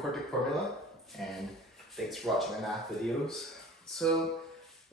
quartic formula, and thanks for watching my math videos. So,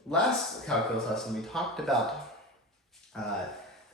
last calculus lesson we talked about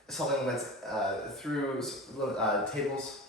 solving limits through tables,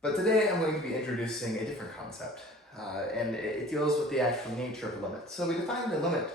but today I'm going to be introducing a different concept, and it deals with the actual nature of a limit. So we define the limit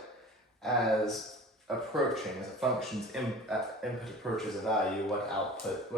as approaching, as a function's input approaches a value, what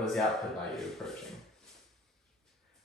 is the output value approaching.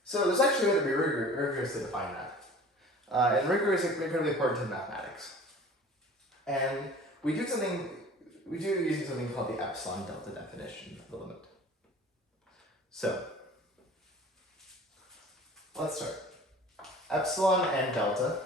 So there's actually a way that we rigorously define that. And rigor is incredibly important in mathematics. And we do using something called the Epsilon-Delta definition of the limit. So, let's start. Epsilon and delta,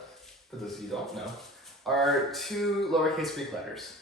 for those of you who don't know, are two lowercase Greek letters.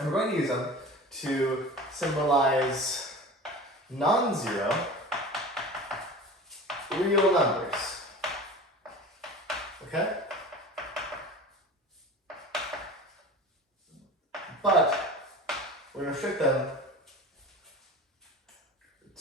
And we're going to use them to symbolize non-zero real numbers. Okay? But we're going to restrict them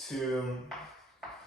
to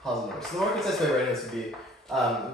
positive numbers. So the more concise way of writing this would be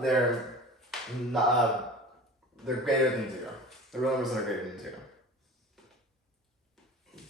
they're greater than zero. The real numbers that are greater than zero.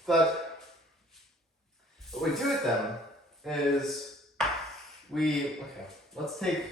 But what we do with them is let's take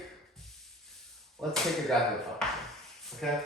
a graph of a function. Okay?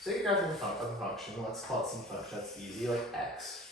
So take a graph of a function, let's call it some function that's easy, like x.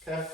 Okay?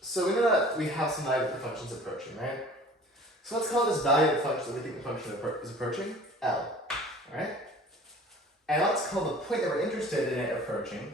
So we know that we have some value that the function's approaching, right? So let's call this value of the function that we think the function is approaching L. Alright? And let's call the point that we're interested in it approaching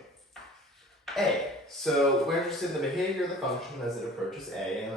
A. So we're interested in the behavior of the function as it approaches A, and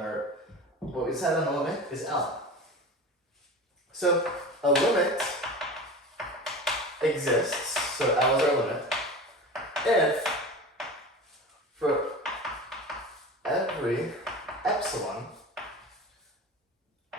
what we set on the limit is L. So a limit exists, so L is our limit, if for every epsilon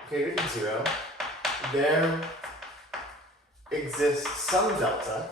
greater than 0, there exists some delta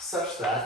such that,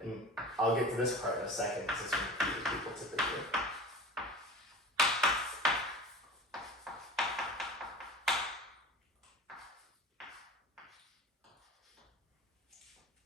and I'll get to this part in a second because it's confusing people typically.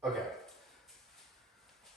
Okay.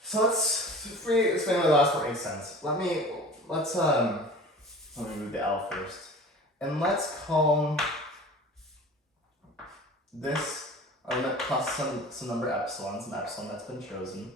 So let's explain why the last part makes sense. Let's move the L first. And let's call this our limit plus some number epsilon, some epsilon that's been chosen.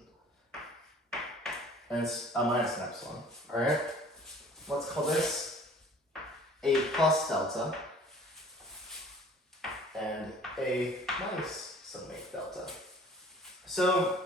And it's a minus an epsilon. Alright? Let's call this A plus delta and A minus some weight delta. So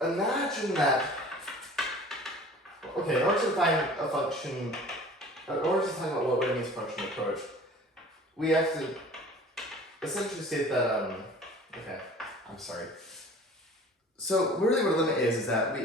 imagine that, okay, in order to define a function, in order to talk about what it means function approach, we have to essentially state that, So really what a limit is that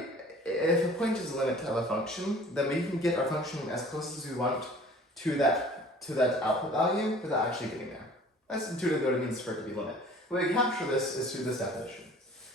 if a point is a limit of a function, then we can get our function as close as we want to that output value without actually getting there. That's intuitively what it means for it to be a limit. The way we capture this is through this definition.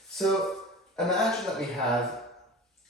So imagine that we have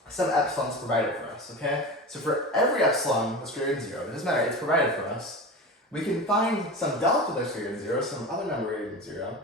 some epsilons provided for us, okay? So for every epsilon that's greater than 0, it doesn't matter, it's provided for us, we can find some delta that's greater than 0, some other number greater than 0,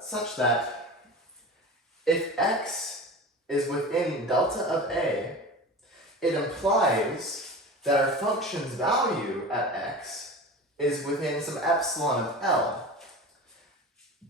such that if x is within delta of A, it implies that our function's value at x is within some epsilon of L.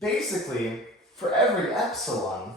Basically, for every epsilon,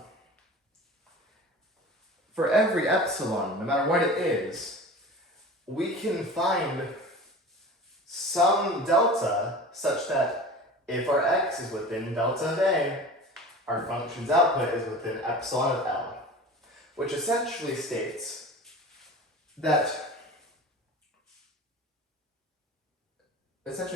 no matter what it is, we can find some delta such that if our x is within delta of A, our function's output is within epsilon of L, which essentially states that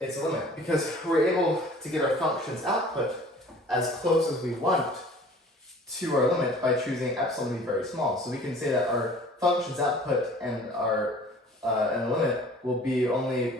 it's a limit, because we're able to get our function's output as close as we want to our limit by choosing epsilon to be very small. So we can say that our function's output and the limit will only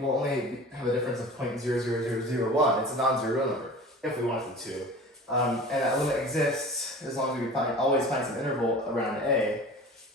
have a difference of 0.00001. It's a non-zero real number if we wanted to. And that limit exists as long as we always find some interval around A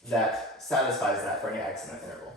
that satisfies that for any x in that interval.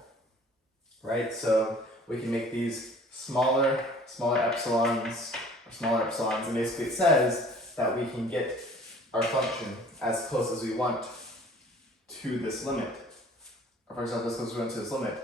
Right? So we can make these smaller epsilons, and basically it says that we can get our function as close as we want to this limit. Or for example, as close as we want to this limit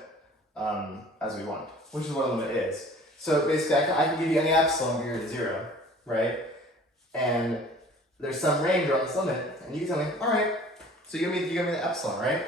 as we want, which is what a limit is. So basically, I can give you any epsilon greater to 0, right? And there's some range around this limit, and you can tell me, all right, so you give me the epsilon, right?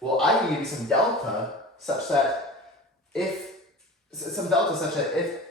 Well, I can give you some delta such that if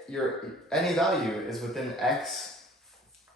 your any value is within x,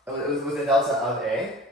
within delta of a,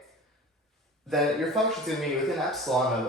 then your function's going to be within epsilon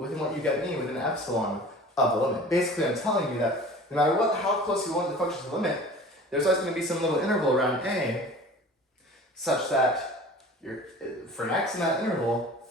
within what you get me within epsilon of the limit. Basically, I'm telling you that no matter how close you want the function to the limit, there's always going to be some little interval around a, such that for an x in that interval,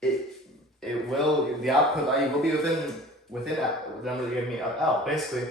the output value will be within the number that you give me of L. Basically,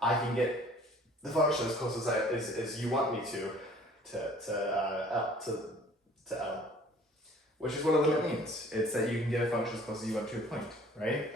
I can get the function as close as you want me to L, which is what a limit means. It's that you can get a function as close as you want to a point, right?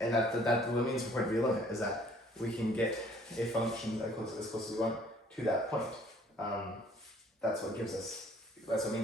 And that what means for point to be a limit is that we can get a function as close as we want to that point. That's what means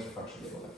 for function to be a limit.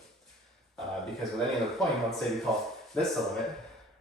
Because with any other point, let's say we call this a limit,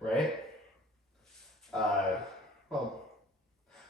right? Well,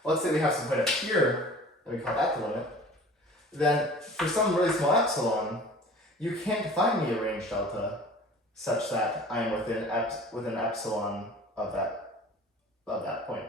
let's say we have some point up here, and we call that the limit. Then, for some really small epsilon, you can't find me a range delta such that I am within epsilon of that point,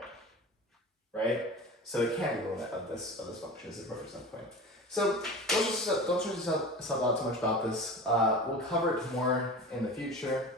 right? So it can't be the limit of this function as it approaches that point. So don't stress yourself out too much about this. We'll cover it more in the future,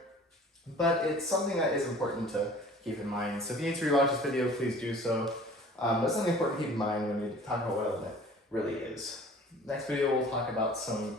but it's something that is important to keep in mind. So if you need to rewatch this video, please do so. But it's something important to keep in mind when we talk about what a limit really is. Next video, we'll talk about some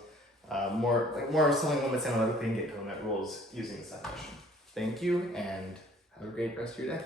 more solving limits analytically and get to limit rules using this definition. Thank you, and have a great rest of your day.